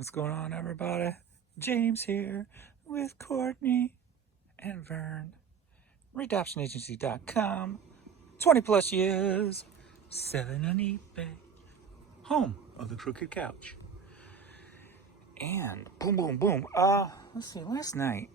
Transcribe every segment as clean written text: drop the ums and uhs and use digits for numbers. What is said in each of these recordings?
What's going on, everybody? James here with Courtney and Vern. ReadOptionAgency.com. 20 plus years. Selling on eBay. Home of the Crooked Couch. And boom, boom, boom. Let's see. Last night.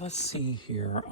Let's see here.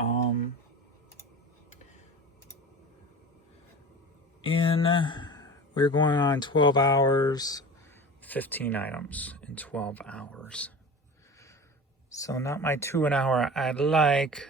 We're going on 12 hours. 15 items in 12 hours. So not my 2 an hour I'd like.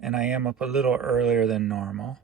And I am up a little earlier than normal.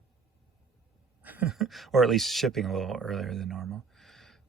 Or at least shipping a little earlier than normal.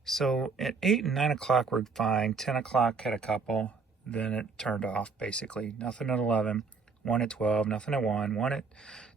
So at 8 and 9 o'clock we're fine. 10 o'clock had a couple. Then it turned off basically. Nothing at 11. 1 at 12. Nothing at 1. 1 at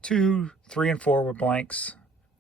2. 3 and 4 were blanks.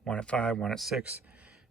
1 at 5. 1 at 6.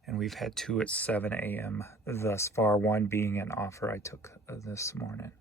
And we've had 2 at 7 a.m. thus far, 1 being an offer I took this morning.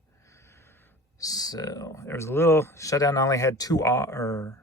So there was a little shutdown. I only had two offers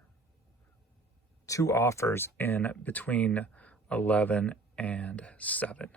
in between 11 and 7.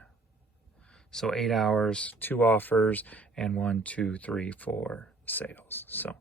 So 8 hours, 2 offers, and 1, 2, 3, 4 sales. So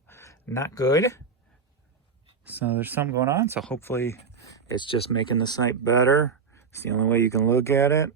not good. So there's something going on. So hopefully it's just making the site better. It's the only way you can look at it.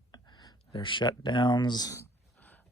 Their shutdowns,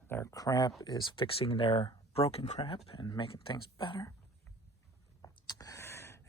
their crap is fixing their broken crap and making things better.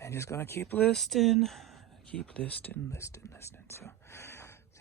And just gonna keep listing. So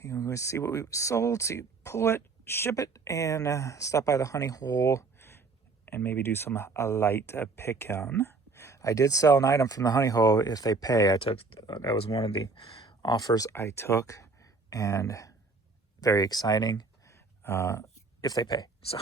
you're gonna see what we sold, see, pull it, ship it, and stop by the honey hole and maybe do some light pick on. I did sell an item from the honey hole if they pay. That was one of the offers I took. And very exciting if they pay. So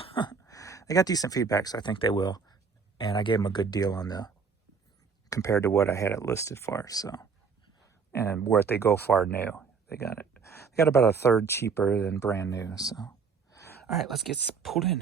they got decent feedback, so I think they will. And I gave them a good deal on compared to what I had it listed for. So, and where they go for new, they got about a third cheaper than brand new. So, all right, let's get pulling.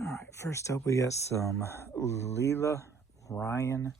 All right, first up we got some Leela Ryan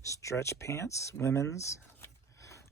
stretch pants, women's,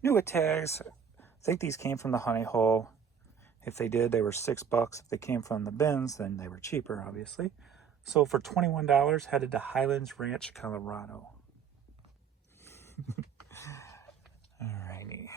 new with tags. I think these came from the honey hole. If they did, they were $6. If they came from the bins, then they were cheaper, obviously. So for $21, headed to Highlands Ranch, Colorado. Alrighty.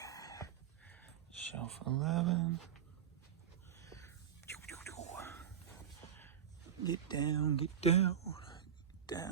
Shelf 11. Get down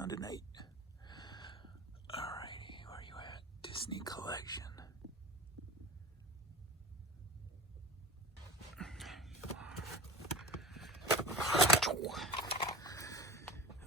tonight. Alrighty, where you at? Disney Collection.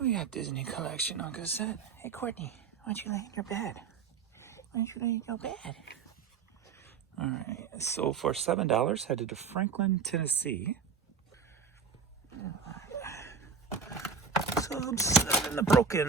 We got Disney Collection on cassette. Hey, Courtney, why don't you lay in your bed? All right, so for $7, headed to Franklin, Tennessee. Tub 7, the broken.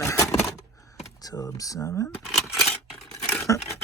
Tub 7.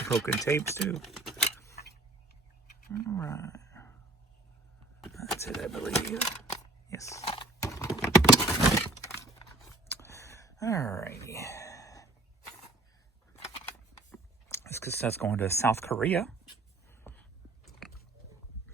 Broken tapes, too. All right. That's it, I believe. Yes. Alrighty. This cassette's going to South Korea.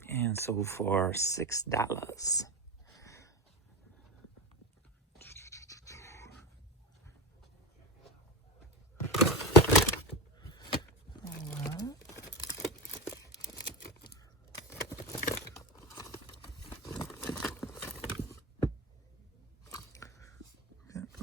And sold for $6.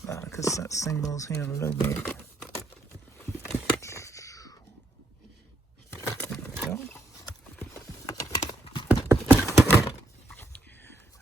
A lot of cassette singles here in a little bit. There we go.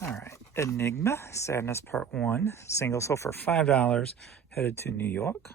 All right, Enigma, Sadness Part 1, single sold for $5, headed to New York.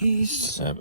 E7.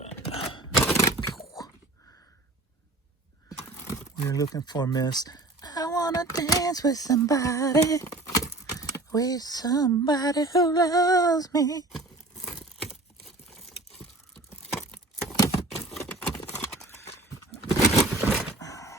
We're looking for Miss I wanna dance with somebody who loves me.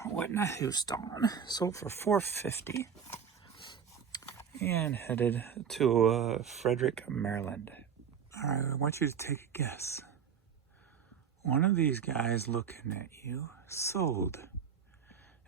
Whitney Houston sold for $4.50 and headed to Frederick, Maryland. All right, I want you to take a guess. One of these guys looking at you sold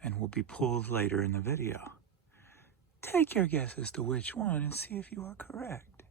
and will be pulled later in the video. Take your guess as to which one and see if you are correct.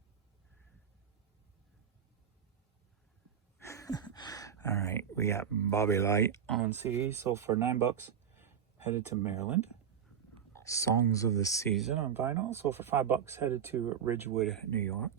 All right, we got Bobby Light on CD, sold for $9, headed to Maryland. Songs of the Season on vinyl, sold for $5, headed to Ridgewood, New York.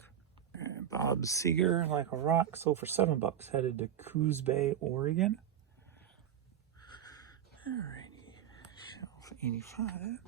And Bob Seger, Like a Rock, sold for $7, headed to Coos Bay, Oregon. Alrighty, shelf 85.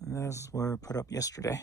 And this were put up yesterday.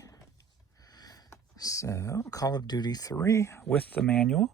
So, Call of Duty 3 with the manual.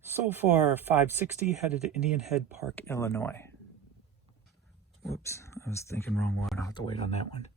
Sold for $5.60, headed to Indian Head Park, Illinois. Whoops, I was thinking wrong one. I'll have to wait on that one.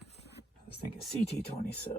I was thinking CT27.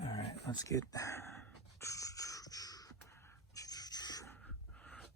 All right, let's get...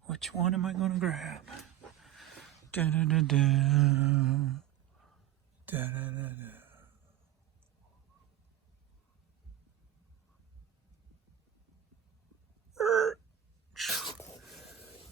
Which one am I going to grab? Da-da-da-da. Da-da-da-da.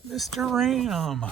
Mr. Ram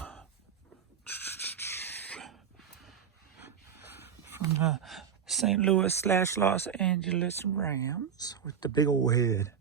from the St. Louis / Los Angeles Rams with the big old head,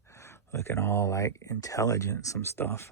looking all like intelligent, some stuff.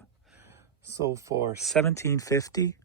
Sold for $17.50.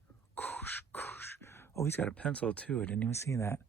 Oh, he's got a pencil too. I didn't even see that.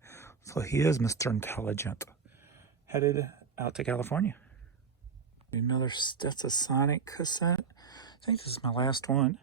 So he is Mr. Intelligent. Headed out to California. Another Stetsasonic cassette. I think this is my last one.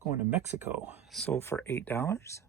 Going to Mexico. Sold for $8.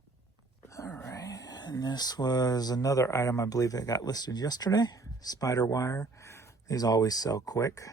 All right. And this was another item I believe that got listed yesterday. Spider wire. These always sell quick.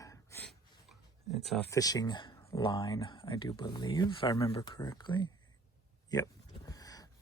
It's a fishing line, I do believe, if I remember correctly. Yep.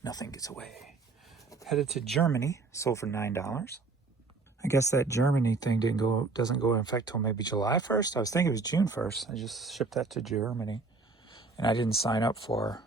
Nothing gets away. Headed to Germany. Sold for $9. I guess that Germany thing doesn't go in effect till maybe July 1st. I was thinking it was June 1st. I just shipped that to Germany. And I didn't sign up for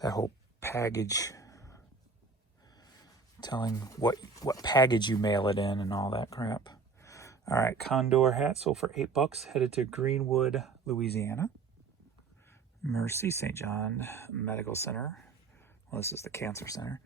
that whole package, telling what package you mail it in and all that crap. All right, Condor hat sold for $8, headed to Greenwood, Louisiana. Mercy St. John Medical Center. Well, this is the Cancer Center.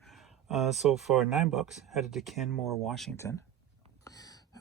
Sold for $9, headed to Kenmore, Washington.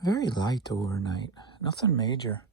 Very light overnight, nothing major.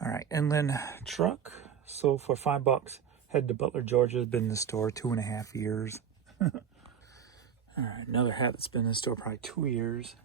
All right, Inland Truck sold for $5, headed to Butler, Georgia. Been in the store 2.5 years. All right, another hat that's been in the store probably 2 years.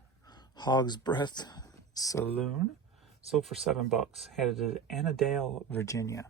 Hog's Breath Saloon sold for $7, headed to Annandale, Virginia.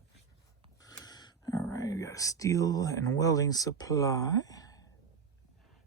All right, we got Steel and Welding Supply.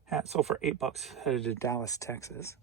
Hat sold for $8, headed to Dallas, Texas.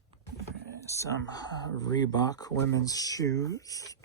Some Reebok women's shoes.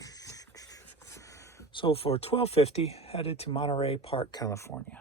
Sold for $12.50, headed to Monterey Park, California.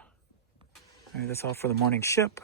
All right, that's all for the morning ship.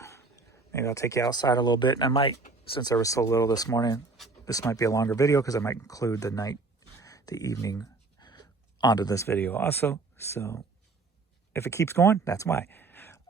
Maybe I'll take you outside a little bit. And I might, since there was so little this morning, this might be a longer video because I might include the evening onto this video also. So if it keeps going, that's why.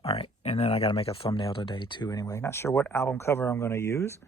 All right, and then I got to make a thumbnail today too anyway. Not sure what album cover I'm going to use,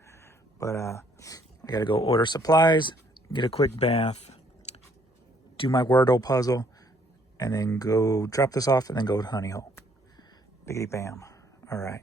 but I got to go order supplies, get a quick bath, do my Wordle puzzle, and then go drop this off and then go to Honey Hole. Biggity bam. All right.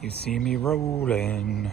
You see me rolling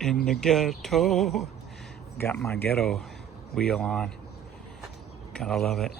in the ghetto. Got my ghetto wheel on. Gotta love it.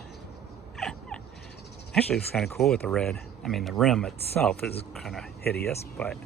Actually, it's kind of cool with the red. I mean, the rim itself is kind of hideous, but...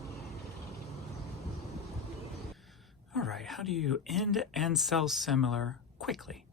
All right, how do you end and sell similar quickly?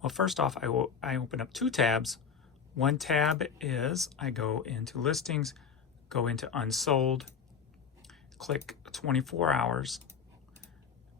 Well, first off, I open up 2 tabs. One tab is I go into listings, go into unsold, click 24 hours,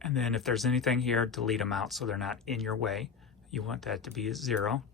and then if there's anything here, delete them out so they're not in your way. You want that to be 0.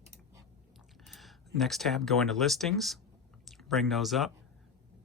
Next tab, go into listings, bring those up,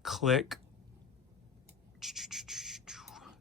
click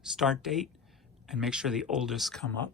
start date, and make sure the oldest come up.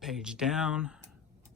Page down,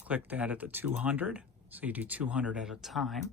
click that at the 200, so you do 200 at a time.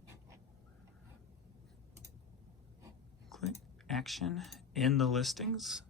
Click action in the listings.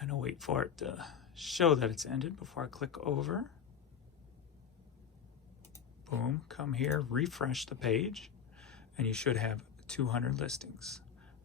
kind of wait for it to show that it's ended before I click over. Boom, come here, refresh the page, and you should have 200 listings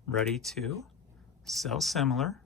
ready to sell similar.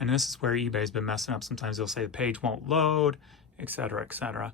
And this is where eBay's been messing up. Sometimes they'll say the page won't load, etc., etc.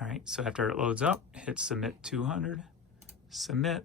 All right, so after it loads up, hit submit 200, submit.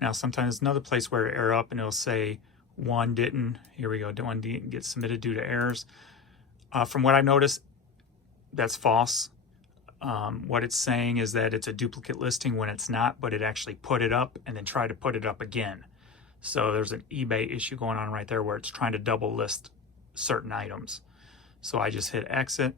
Now sometimes another place where it error up and it'll say one didn't, here we go, one didn't get submitted due to errors. From what I noticed, that's false. What it's saying is that it's a duplicate listing when it's not, but it actually put it up and then tried to put it up again. So there's an eBay issue going on right there where it's trying to double list certain items. So I just hit exit,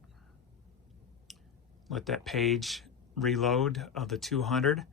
let that page reload of the 200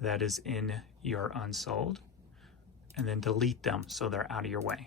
that is in your unsold, and then delete them so they're out of your way.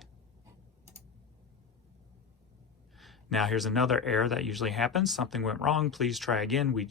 Now here's another error that usually happens. Something went wrong. Please try again. We're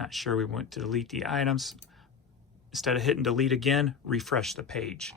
not sure we want to delete the items. Instead of hitting delete again, refresh the page.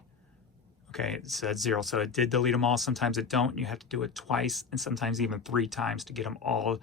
Okay, it said 0, so it did delete them all. Sometimes it don't. You have to do it twice and sometimes even 3 times to get them all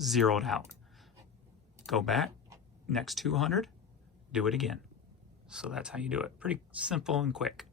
zeroed out. Go back, next 200, do it again. So that's how you do it. Pretty simple and quick.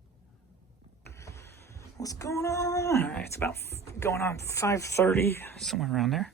What's going on? All right, it's about going on 5:30, somewhere around there.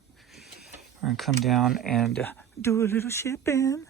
We're gonna come down and do a little shipping.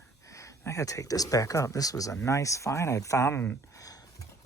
I gotta take this back up. This was a nice find I had found.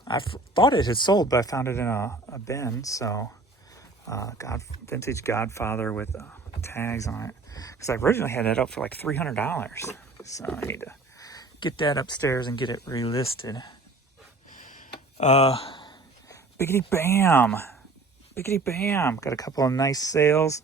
I thought it had sold, but I found it in a bin. So, vintage Godfather with tags on it. Because I originally had that up for like $300. So I need to get that upstairs and get it relisted. Biggity bam. Biggity bam. Got a couple of nice sales.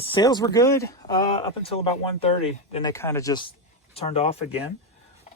Sales were good up until about 1:30. Then they kind of just turned off again.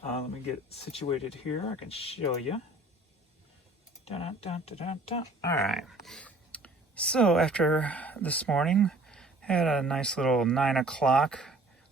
Let me get situated here. I can show you. All right. So after this morning, had a nice little 9 o'clock.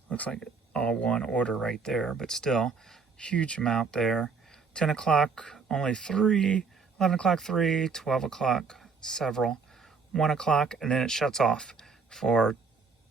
Looks like all one order right there, but still huge amount there. 10 o'clock, only 3. 11 o'clock, 3. 12 o'clock, several. 1 o'clock, and then it shuts off for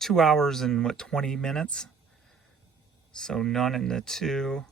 2 hours and 20 minutes. So none in the 2,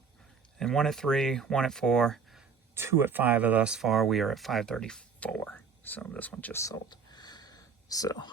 and 1 at 3, 1 at 4, 2 at 5. Thus far, we are at 534. So this one just sold. So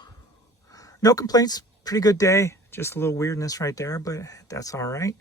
no complaints. Pretty good day. Just a little weirdness right there, but that's all right.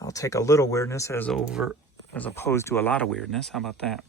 I'll take a little weirdness as opposed to a lot of weirdness. How about that?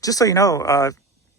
Just so you know,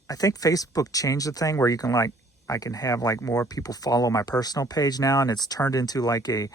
I think Facebook changed the thing where you can I can have more people follow my personal page now, and it's turned into like a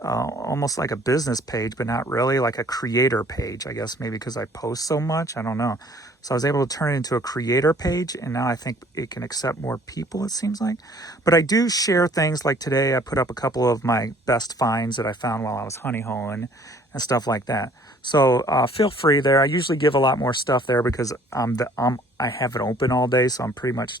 almost like a business page, but not really, like a creator page, I guess, maybe because I post so much. I don't know. So I was able to turn it into a creator page, and now I think it can accept more people, it seems like. But I do share things like today. I put up a couple of my best finds that I found while I was honey holing and stuff like that. So feel free there. I usually give a lot more stuff there because I have it open all day, so I'm pretty much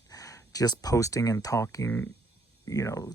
just posting and talking,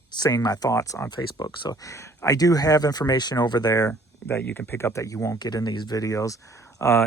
saying my thoughts on Facebook. So I do have information over there that you can pick up that you won't get in these videos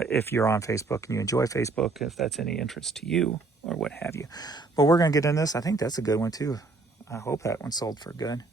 if you're on Facebook and you enjoy Facebook, if that's any interest to you or what have you. But we're going to get in this. I think that's a good one too. I hope that one sold for a good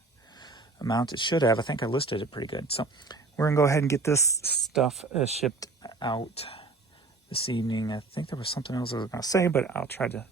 amount. It should have. I think I listed it pretty good. So we're going to go ahead and get this stuff shipped out this evening. I think there was something else I was going to say, but I'll try to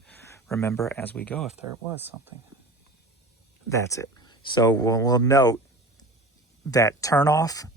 remember as we go if there was something. That's it. So we'll note that turnoff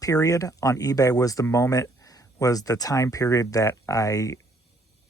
period on eBay was the time period that I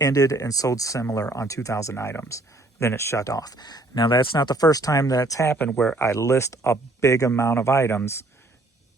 ended and sold similar on 2,000 items. Then it shut off. Now that's not the first time that's happened where I list a big amount of items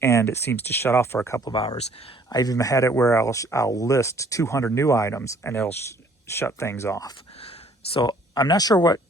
and it seems to shut off for a couple of hours. I've even had it where I'll list 200 new items and it'll shut things off. So I'm not sure what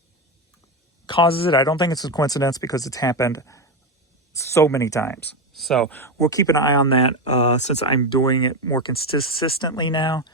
causes it. I don't think it's a coincidence because it's happened so many times. So we'll keep an eye on that since I'm doing it more consistently now.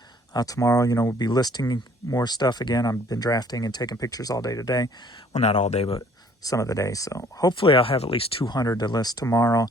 Tomorrow, we'll be listing more stuff again. I've been drafting and taking pictures all day today. Well, not all day, but some of the day. So hopefully I'll have at least 200 to list tomorrow.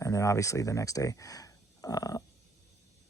And then obviously the next day.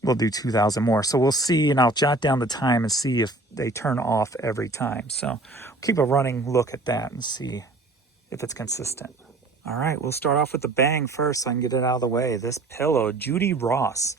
we'll do 2,000 more. So we'll see, and I'll jot down the time and see if they turn off every time. So keep a running look at that and see if it's consistent. All right, we'll start off with the bang first so I can get it out of the way. This pillow, Judy Ross.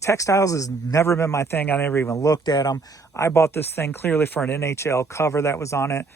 Textiles has never been my thing. I never even looked at them. I bought this thing clearly for an NHL cover that was on it.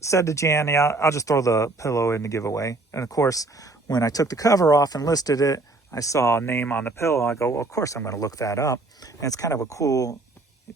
Said to Jan, yeah, I'll just throw the pillow in the giveaway. And of course, when I took the cover off and listed it, I saw a name on the pillow. I go, well, of course I'm going to look that up. And it's kind of a cool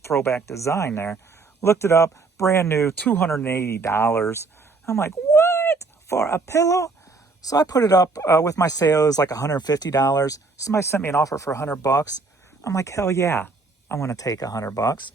throwback design there. Looked it up, brand new, $280. I'm like, what? For a pillow? So I put it up with my sale. It was like $150. Somebody sent me an offer for $100. I'm like, hell yeah, I want to take $100.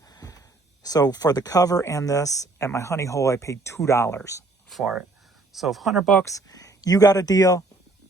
So for the cover and this at my honey hole, I paid $2 for it. So $100, you got a deal,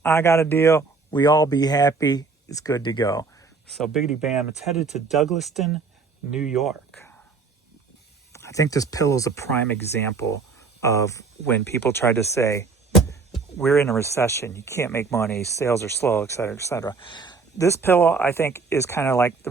I got a deal. We all be happy. It's good to go. So biggity bam, it's headed to Douglaston, New York. I think this pillow is a prime example of when people try to say, we're in a recession, you can't make money, sales are slow, etc., etc. This pillow, I think, is kind of like the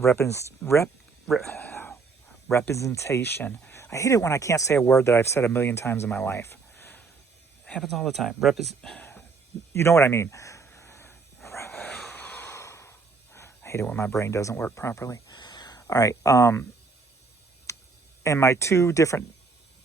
representation. I hate it when I can't say a word that I've said a million times in my life. It happens all the time. You know what I mean. I hate it when my brain doesn't work properly. All right. And my two different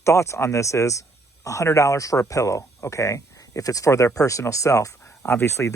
thoughts on this is $100 for a pillow. Okay. If it's for their personal self, obviously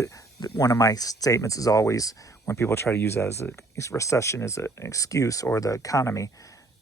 one of my statements is always when people try to use that as a recession as an excuse or the economy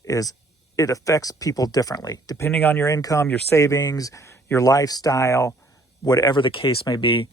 is it affects people differently depending on your income, your savings, your lifestyle, whatever the case may be.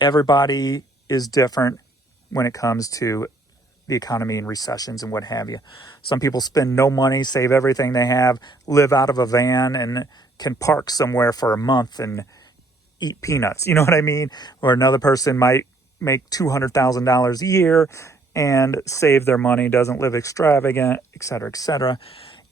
Everybody is different when it comes to the economy and recessions and what have you. Some people spend no money, save everything they have, live out of a van and can park somewhere for a month and eat peanuts. You know what I mean? Or another person might make $200,000 a year and save their money, doesn't live extravagant, et cetera, et cetera.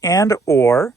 And or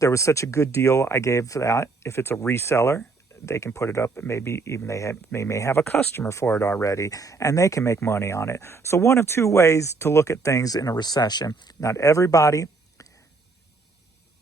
there was such a good deal I gave for that. If it's a reseller, they can put it up. Maybe even they may have a customer for it already and they can make money on it. So one of two ways to look at things in a recession. Not everybody,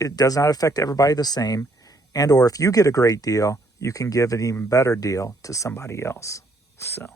it does not affect everybody the same. And or if you get a great deal, you can give an even better deal to somebody else. So,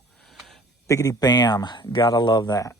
biggity bam, gotta love that.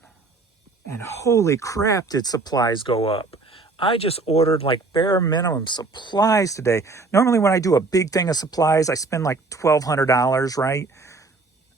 And holy crap, did supplies go up. I just ordered like bare minimum supplies today. Normally when I do a big thing of supplies, I spend like $1,200, right?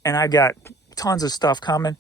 And I got tons of stuff coming.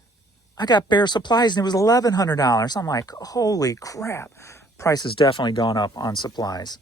I got bare supplies and it was $1,100. I'm like, holy crap. Price has definitely gone up on supplies.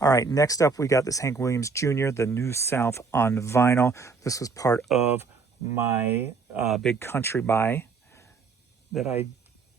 All right, next up, we got this Hank Williams Jr., the New South on vinyl. This was part of my big country buy that I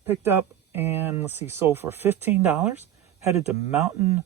picked up and, let's see, sold for $15. Headed to Mountain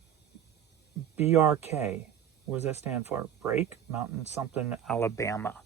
BRK. What does that stand for? Break? Mountain something, Alabama.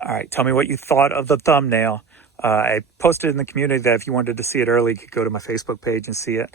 All right, tell me what you thought of the thumbnail. I posted in the community that if you wanted to see it early, you could go to my Facebook page and see it.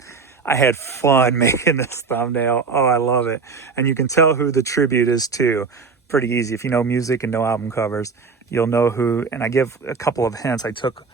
I had fun making this thumbnail. Oh, I love it. And you can tell who the tribute is to. Pretty easy. If you know music and know album covers, you'll know who. And I give a couple of hints. I took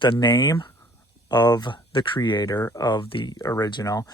the name of the creator of the original.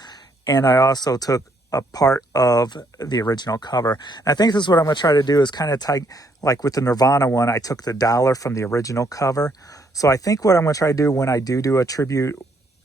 And I also took a part of the original cover. And I think this is what I'm going to try to do is kind of take, like with the Nirvana one, I took the dollar from the original cover. So I think what I'm going to try to do when I do a tribute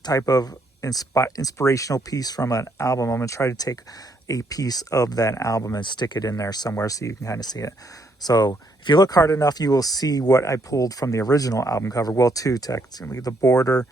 type of inspirational piece from an album, I'm going to try to take a piece of that album and stick it in there somewhere so you can kind of see it. So if you look hard enough, you will see what I pulled from the original album cover. Well, two technically, the border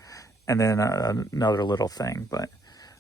and then another little thing. But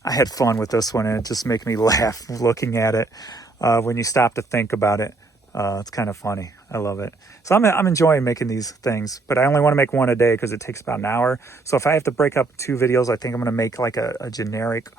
I had fun with this one and it just makes me laugh looking at it. When you stop to think about it, it's kind of funny. I love it. So I'm enjoying making these things, but I only want to make one a day because it takes about an hour. So if I have to break up two videos, I think I'm going to make like a generic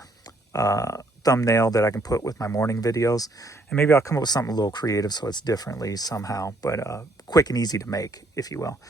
thumbnail that I can put with my morning videos. And maybe I'll come up with something a little creative so it's differently somehow, but quick and easy to make, if you will.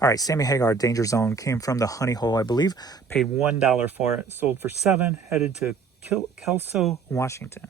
All right, Sammy Hagar, Danger Zone, came from the Honey Hole, I believe. Paid $1 for it, sold for $7, headed to Kelso, Washington.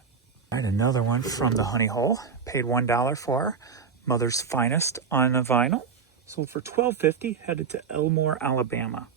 All right, another one from the Honey Hole. Paid $1 for Mother's Finest on the vinyl. Sold for $12.50, headed to Elmore, Alabama.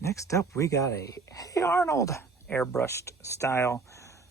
Next up, we got a Hey Arnold airbrushed style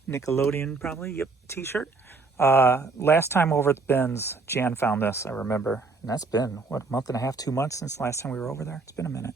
Nickelodeon, probably, yep, t-shirt. Last time over at the bins, Jan found this, I remember. And that's been, what, a month and a half, 2 months since last time we were over there? It's been a minute.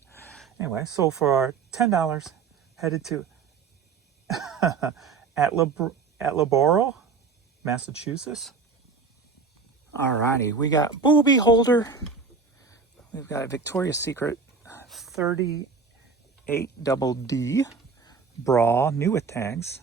Anyway, so for $10, headed to Attleboro, Massachusetts. Alrighty, we got booby holder. We've got a Victoria's Secret 38 double D bra, new with tags.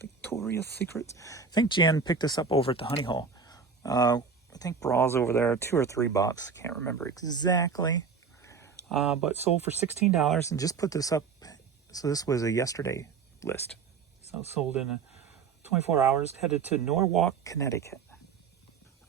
Victoria's Secret. I think Jan picked this up over at the Honey Hole. I think bras over there, $2 or $3. Can't remember exactly. But sold for $16 and just put this up. So this was a yesterday list. So sold in 24 hours, headed to Norwalk, Connecticut.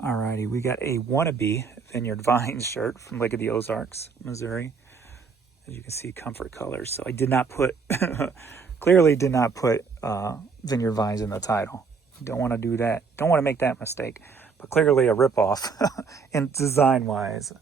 Alrighty, we got a wannabe Vineyard Vines shirt from Lake of the Ozarks, Missouri. As you can see, comfort colors. So I did not put, clearly did not put Vineyard Vines in the title. Don't want to do that. Don't want to make that mistake. But clearly a ripoff in design-wise.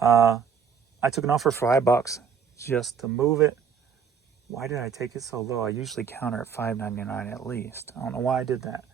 I took an offer for $5 just to move it. Why did I take it so low? I usually counter at $5.99 at least. I don't know why I did that.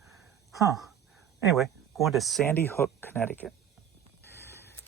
Anyway, going to Sandy Hook, Connecticut.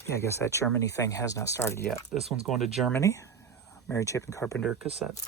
Yeah, I guess that Germany thing has not started yet. This one's going to Germany. Mary Chapin Carpenter cassette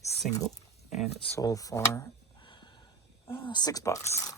single. And it sold for $6.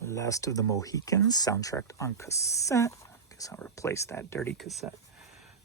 Last of the Mohicans, soundtrack on cassette. Guess I'll replace that dirty cassette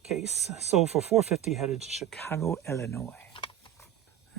case. Sold for $4.50, headed to Chicago, Illinois.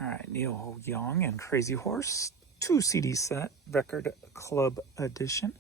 All right, Neil Ho Young and Crazy Horse, 2 CD set, record club edition,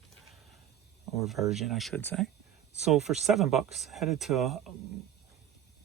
or version, I should say. Sold for $7, headed to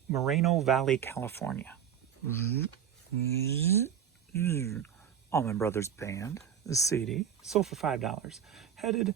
Moreno Valley, California. Allman Brothers Band, the CD, sold for $5, headed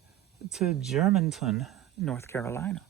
to Germantown, North Carolina.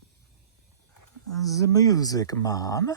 The Music Mom.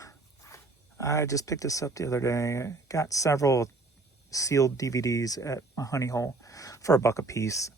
I just picked this up the other day. Got several sealed DVDs at my Honey Hole for $1 a piece.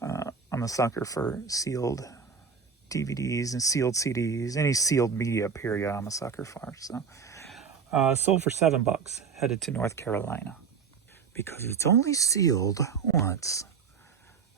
I'm a sucker for sealed DVDs and sealed CDs. Any sealed media, period, I'm a sucker for. So, sold for $7, headed to North Carolina. Because it's only sealed once.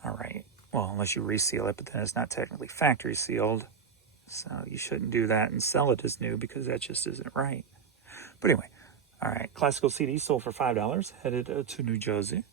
All right. Well, unless you reseal it, but then it's not technically factory sealed. So you shouldn't do that and sell it as new because that just isn't right. But anyway, all right, classical CD sold for $5, headed to New Jersey.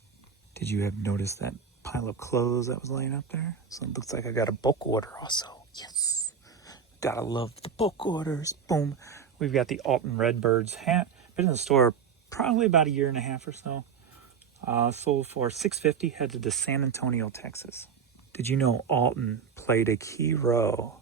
Did you have noticed that pile of clothes that was laying up there? So it looks like I got a bulk order also. Yes, gotta love the bulk orders. Boom. We've got the Alton Redbirds hat. Been in the store probably about 1.5 years or so. Sold for $6.50, headed to San Antonio, Texas. Did you know Alton played a key role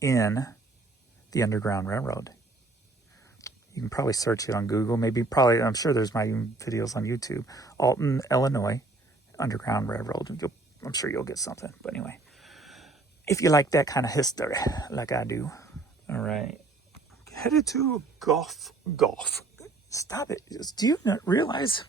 in the Underground Railroad? You can probably search it on Google. I'm sure there's my videos on YouTube. Alton, Illinois, Underground Railroad. I'm sure you'll get something. But anyway, if you like that kind of history, like I do. All right. Headed to golf. Stop it. Do you not realize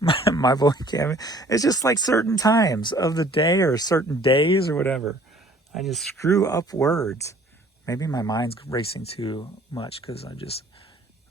my vocabulary? It's just like certain times of the day or certain days or whatever. I just screw up words. Maybe my mind's racing too much because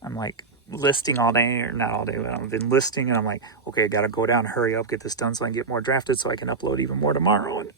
I'm like listing all day, or not all day, but I've been listing and I'm like, okay, I got to go down, hurry up, get this done so I can get more drafted so I can upload even more tomorrow. And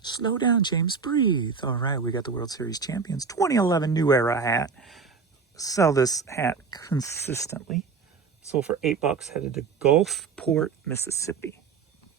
slow down, James, breathe. All right, we got the World Series champions 2011 New Era hat. Sell this hat consistently. Sold for $8, headed to Gulfport, Mississippi.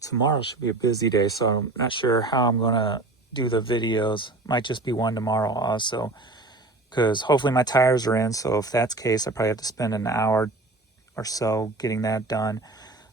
Tomorrow should be a busy day, so I'm not sure how I'm going to do the videos. Might just be one tomorrow also, because hopefully my tires are in, so if that's the case, I probably have to spend an hour or so getting that done.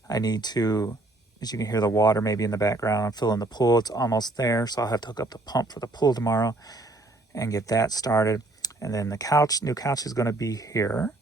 I need to, as you can hear the water maybe in the background, I'm filling the pool. It's almost there, so I'll have to hook up the pump for the pool tomorrow and get that started. And then the new couch is going to be here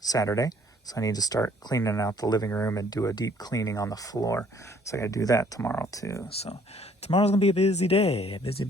Saturday. So I need to start cleaning out the living room and do a deep cleaning on the floor. So I got to do that tomorrow too. So tomorrow's going to be a busy day. Busy.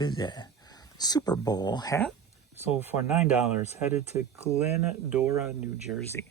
Super Bowl hat sold for $9, headed to Glendora, New Jersey.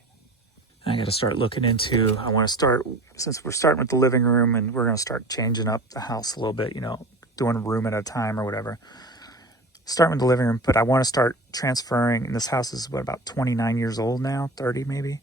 I got to start looking into, since we're starting with the living room and we're going to start changing up the house a little bit, doing a room at a time or whatever. Starting with the living room, but I want to start transferring. And this house is, what, about 29 years old now, 30 maybe?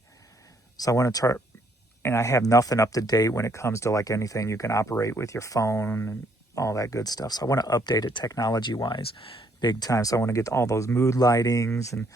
So I want to start, and I have nothing up to date when it comes to like anything you can operate with your phone and all that good stuff. So I want to update it technology-wise big time. So I want to get all those mood lightings and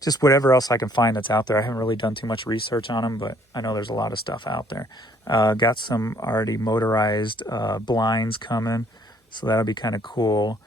just whatever else I can find that's out there. I haven't really done too much research on them, but I know there's a lot of stuff out there. Got some already motorized blinds coming, so that'll be kind of cool.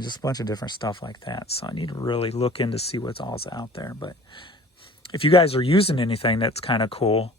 Just a bunch of different stuff like that. So I need to really look in to see what's all out there. But if you guys are using anything that's kind of cool,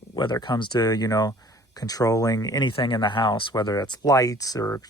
whether it comes to, you know, controlling anything in the house, whether it's lights or,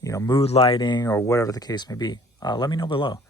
you know, mood lighting or whatever the case may be, let me know below.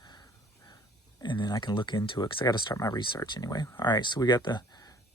And then I can look into it because I got to start my research anyway. All right, so we got the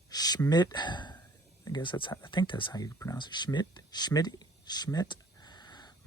Schmidt. I think that's how you pronounce it. Schmidt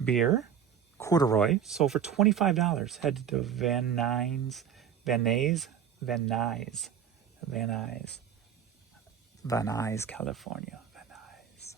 beer. Corduroy, sold for $25. Headed to Van Nuys, California. Van Nuys.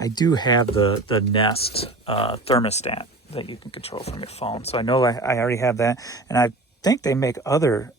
I do have the Nest thermostat that you can control from your phone, so I know I already have that, and I think they make other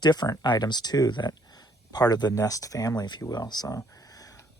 different items too, that part of the Nest family, if you will. So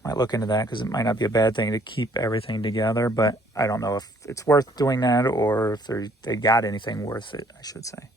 might look into that because it might not be a bad thing to keep everything together, but I don't know if it's worth doing that or if they got anything worth it, I should say.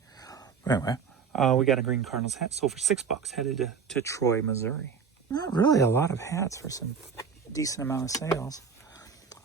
But anyway, we got a green Cardinals hat sold for $6, headed to Troy, Missouri. Not really a lot of hats for some decent amount of sales.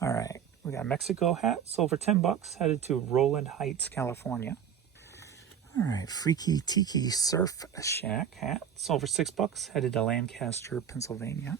All right, we got a Mexico hat sold for $10, headed to Roland Heights, California. All right, Freaky Tiki Surf Shack hat sold for $6, headed to Lancaster, Pennsylvania.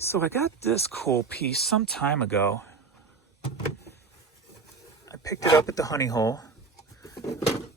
So I got this cool piece some time ago. I picked it up at the Honey Hole.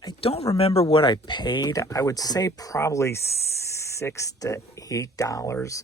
I don't remember what I paid. I would say probably $6 to $8.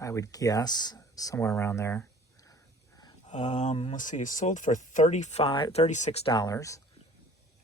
I would guess somewhere around there. Let's see, it sold for $36.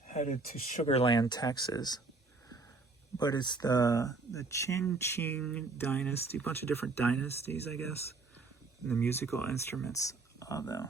Headed to Sugar Land, Texas. But it's the Qing dynasty, a bunch of different dynasties, I guess, and the musical instruments of them.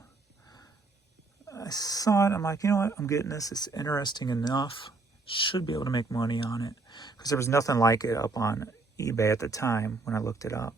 I saw it, I'm like, you know what, I'm getting this. It's interesting enough. Should be able to make money on it. Because there was nothing like it up on eBay at the time when I looked it up.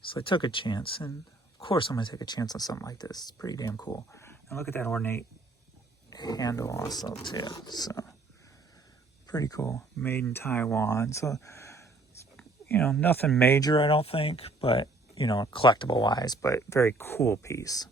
So I took a chance, and of course I'm going to take a chance on something like this. It's pretty damn cool. And look at that ornate handle also, too. So pretty cool. Made in Taiwan. So, you know, nothing major, I don't think, but, you know, collectible wise, but very cool piece.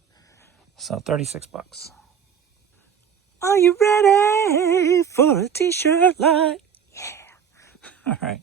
So $36. Are you ready for a t-shirt line? Yeah. All right.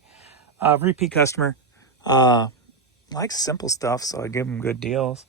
Repeat customer. Likes simple stuff, so I give them good deals.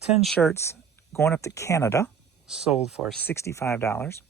10 shirts going up to Canada. Sold for $65.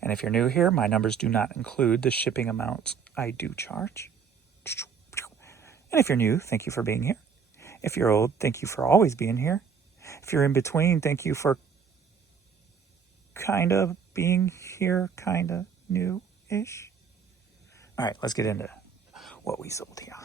And if you're new here, my numbers do not include the shipping amounts I do charge. And if you're new, thank you for being here. If you're old, thank you for always being here. If you're in between, thank you for kind of being here, kind of new-ish. All right, let's get into what we sold here.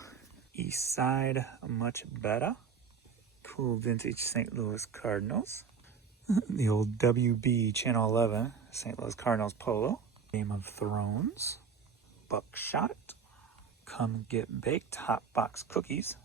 East Side, much better. Cool vintage St. Louis Cardinals. The old WB Channel 11 St. Louis Cardinals polo. Game of Thrones. Buckshot. Come Get Baked Hot Box Cookies.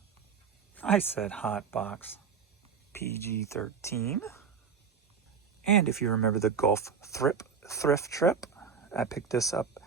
I said hot box. PG-13. And if you remember the Gulf Thrift trip, I picked this up,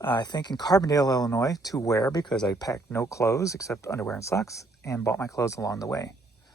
I think in Carbondale, Illinois, to wear because I packed no clothes except underwear and socks and bought my clothes along the way.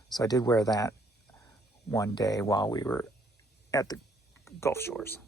So I did wear that one day while we were at the Gulf Shores.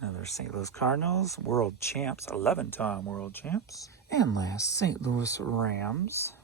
Another St. Louis Cardinals, world champs, 11-time world champs. And last, St. Louis Rams.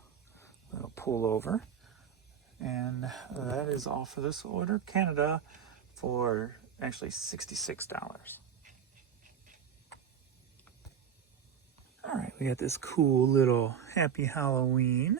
Little pullover. And that is all for this order. Canada for actually $66. All right, we got this cool little Happy Halloween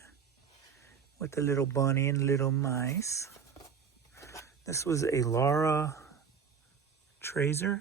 with the little bunny and little mice. This was a Laura Trazer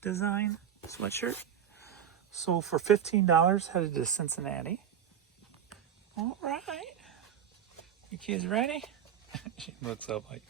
design sweatshirt. Sold for $15, headed to Cincinnati. All right. You kids ready? She looks up like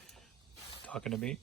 talking to me.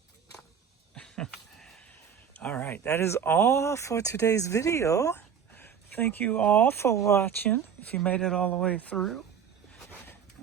All right, that is all for today's video. Thank you all for watching. If you made it all the way through,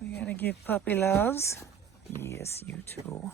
we gotta give puppy loves. Yes, you too.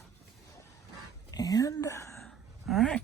And all right,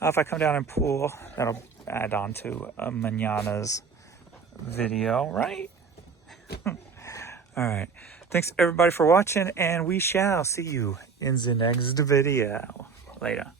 if I come down and pull, that'll add on to Manana's video, right? All right, thanks everybody for watching, and we shall see you in the next video. Later.